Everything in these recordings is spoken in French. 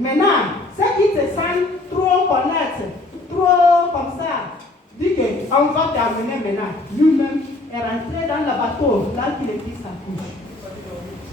Maintenant, ceux qui se sentent trop connaître, trop comme ça, dit qu'on va t'amener maintenant. Lui-même est rentré dans le bateau, là qu'il écrit sa couche.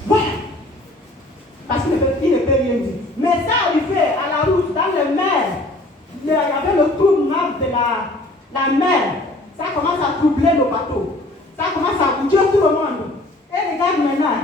Voilà. Parce qu'il ne peut rien dire. Mais ça arrivait à la route, dans le mer. Il y avait le tournement de la mer. Ça commence à troubler le bateau. Ça commence à bouger tout le monde. Et regarde maintenant,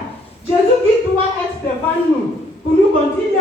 Jésus qui doit être devant nous pour nous continuer.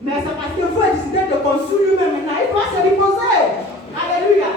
Mais c'est parce qu'il faut décider de construire lui-même maintenant. Il doit se reposer. Alléluia.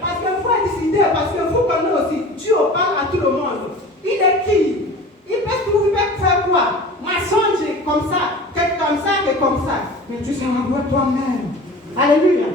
Parce qu'il faut décider, parce qu'il faut qu'on ait aussi. Dieu parle à tout le monde. Il est qui? Il peut trouver, faire quoi? Maçonge comme ça, que comme ça. Mais tu seras voir toi-même. Alléluia.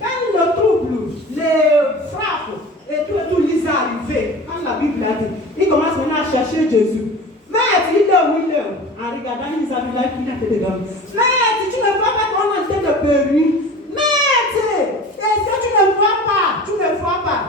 Quand le trouble, les frappes et tout les arrivés, quand la Bible a dit, il commence maintenant à chercher Jésus. Maître, il est où il est où? En regardant les amis là qui n'ont fait dedans. Maître, tu ne vois pas qu'on est en train de périr. Maître, est-ce que tu ne vois pas? Tu ne vois pas.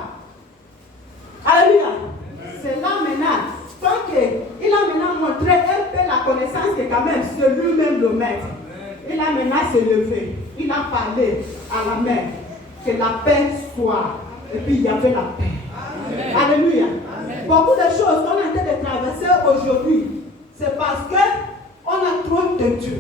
Alléluia. C'est là maintenant. Donc, il a maintenant montré un peu la connaissance que quand même c'est lui-même le maître. Il a maintenant se levé. Il a parlé à la mer que la paix soit. Et puis il y avait la paix. Amen. Alléluia. Amen. Beaucoup de choses qu'on est en train de traverser aujourd'hui, c'est parce qu'on a trop de Dieu.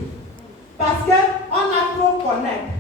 Parce qu'on a trop connaître.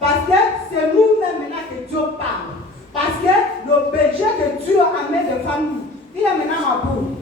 Parce que c'est nous-mêmes maintenant que Dieu parle. Parce que le péché que Dieu a mis devant nous, il est maintenant à bout.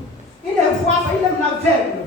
Il les voit, il est maintenant aveugle.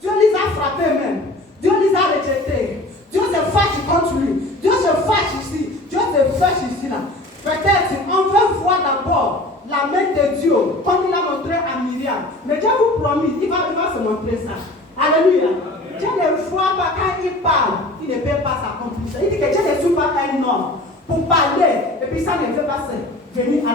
Dieu les a frappés même. Dieu les a rejetés. Dieu se fâche contre lui. Dieu se fâche ici. Dieu se fâche ici là. Peut-être on veut voir d'abord la main de Dieu, comme il a montré à Myriam. Mais Dieu vous promet, il va se montrer ça. Alléluia. Dieu ne voit pas quand il parle, il ne peut pas s'accomplir ça. Il dit que Dieu ne suit pas un homme pour parler, et puis ça ne veut pas venir à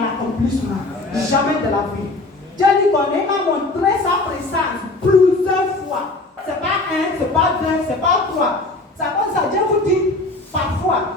l'accomplissement. Jamais de la vie. Dieu dit qu'on a montré sa présence plusieurs fois. Ce n'est pas un, ce n'est pas deux, ce n'est pas trois. Ça comme ça, Dieu vous dit parfois,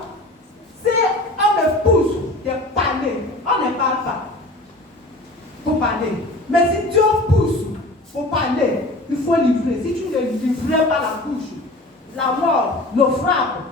si on me pousse de parler, on ne parle pas pour parler. Mais si Dieu pousse pour parler, il faut livrer. Si tu ne livres pas la bouche, la mort, le frappe,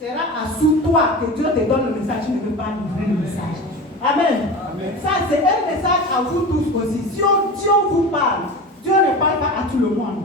sera sous toi que Dieu te donne le message. Tu ne veux pas livrer le message. Amen. Amen. Ça, c'est un message à vous tous aussi. Si Dieu vous parle, Dieu ne parle pas à tout le monde.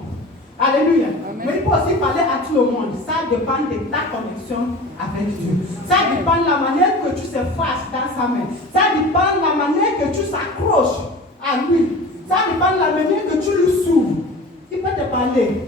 Alléluia. Amen. Mais il peut aussi parler à tout le monde. Ça dépend de ta connexion avec Dieu. Ça dépend de la manière que tu se fasses dans sa main. Ça dépend de la manière que tu s'accroches à lui. Ça dépend de la manière que tu lui s'ouvres. Il peut te parler.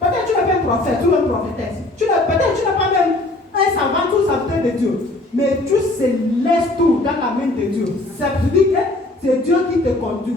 Peut-être tu n'es pas un prophète ou une prophétesse. Peut-être tu n'es pas même un savant ou serviteur de Dieu. Mais tu se laisses tout dans la main de Dieu. Ça veut dire que c'est Dieu qui te conduit.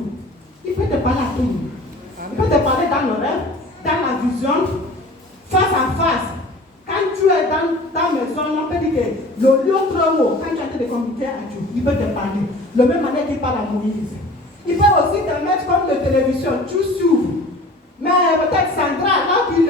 Il peut te parler à tout. Il peut te parler dans le rêve, dans la vision, face à face. Quand tu es dans ta maison, on peut dire que le lieu trop haut, quand tu es en train de communiquer à Dieu, il peut te parler. De la même manière qu'il parle à Moïse. Il peut aussi te mettre comme de télévision, tu s'ouvres. Mais peut-être Sandra, là qu'il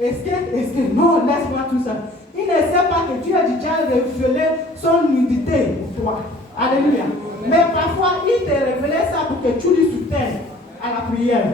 est-ce que, non, laisse-moi tout ça. Il ne sait pas que Dieu a déjà révélé son nudité pour toi. Alléluia. Mais parfois, il te révélait ça pour que tu lui soutiennes à la prière.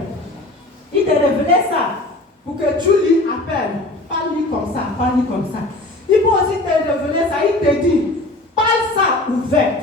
Il te révélait ça pour que tu lui appelles. Parle-lui comme ça, parle-lui comme ça. Il peut aussi te révéler ça. Il te dit, parle ça ouverte.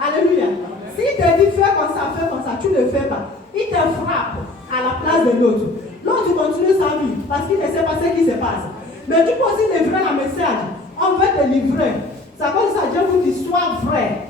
Alléluia. S'il te dit, fais comme ça, tu ne le fais pas. Il te frappe à la place de l'autre. L'autre continue sa vie parce qu'il ne sait pas ce qui se passe. Mais tu peux aussi livrer un message. On veut te livrer. Ça comme ça, Dieu vous dit, sois vrai.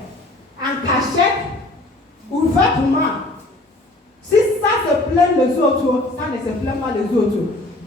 En cachette, ouvertement. Si ça se plaint les autres, ça ne se plaint pas les autres.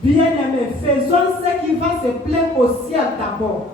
Bien-aimés, faisons ce qui va se plaindre au ciel d'abord.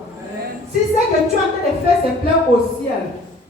Si ce que tu es en train de faire se plaint au ciel,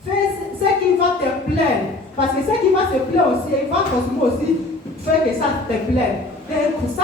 fais ce qui va te plaire. Parce que ce qui va se plaire au ciel, il va forcément aussi faire que ça te plaît. Et ça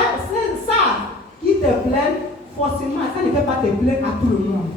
qui te plaît, forcément, ça ne peut pas te plaire à tout le monde.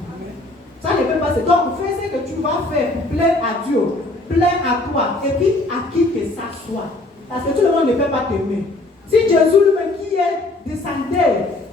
Ça ne peut pas se. Donc, fais ce que tu vas faire pour plaire à Dieu, plaire à toi, et puis à qui que ça soit. Parce que tout le monde ne peut pas t'aimer. Si Jésus lui-même qui est descendu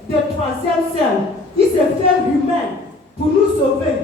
du troisième ciel, il s'est fait humain pour nous sauver.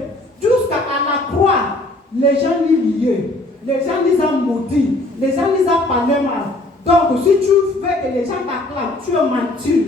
Jusqu'à la croix, les gens l'ont lié, les gens les ont maudits, les gens les ont parlé mal. Donc, si tu veux que les gens t'acclament, tu es menti.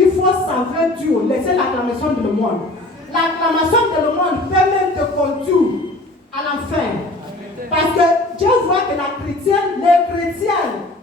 il faut savourer Dieu, laisser l'acclamation de le monde. L'acclamation de le monde peut même te conduire à l'enfer. Parce que Dieu voit que les chrétiens,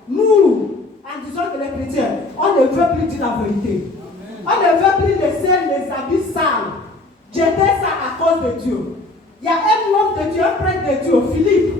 nous, en disant que les chrétiens, on ne veut plus dire la vérité. On ne veut plus laisser les habits sales. J'étais ça à cause de Dieu. Il y a un homme de Dieu, un prêtre de Dieu, Philippe.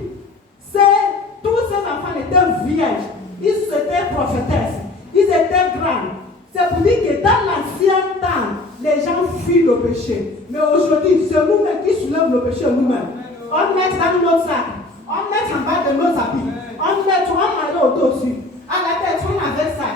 Tous ces enfants étaient vierges. Ils étaient prophétesses. Ils étaient grands. C'est pour dire que dans l'ancien temps, les gens fuient le péché. Mais aujourd'hui, c'est nous-mêmes qui soulèvent le péché nous-mêmes. On met dans notre sac. On met en bas de nos habits. On met trois maillots au dos aussi. À la tête, on avait ça.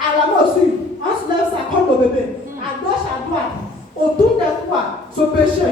À la main aussi, on se lève ça comme le bébé. À gauche, à droite. Autour de toi, ce péché.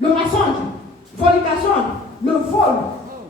Le mensonge, fornication, le vol.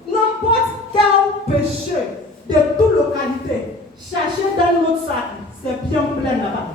N'importe quel péché de toute localité. Cherchez dans notre sac. C'est bien plein là-bas.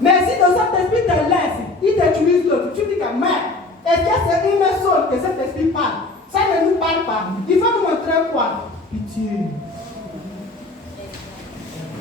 Mais si le Saint-Esprit te laisse, il t'utilise l'autre. Tu dis que merde, est-ce que c'est une seule que cet esprit parle? Ça ne nous parle pas. Il faut nous montrer quoi? Pitié.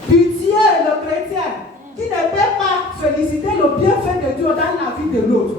Pitié, le chrétien, qui ne peut pas féliciter le bienfait de Dieu dans la vie de l'autre.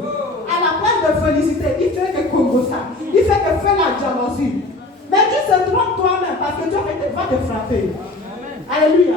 À la place de féliciter, il fait que Congo ça. Il fait que faire la jalousie. Mais tu te trompes toi-même parce que Dieu va te frapper. Alléluia.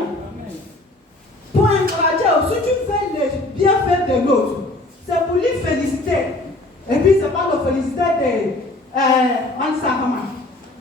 Pour encourager, si tu fais les bienfaits de l'autre, c'est pour lui féliciter. Et puis, c'est pas le féliciter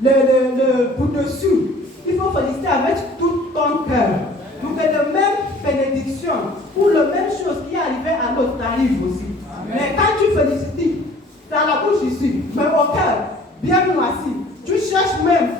le pour dessus. Il faut féliciter avec tout ton cœur. Pour que la même bénédiction ou la même chose qui est arrivée à l'autre t'arrive aussi. Mais quand tu félicites, tu as la bouche ici, mais au cœur, bien noirci. Tu cherches même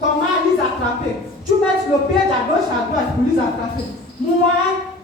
comment les attraper. Tu mets le piège à gauche, à droite pour les attraper. Moi,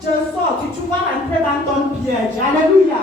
je sors, tu vas rentrer dans ton piège. Alléluia.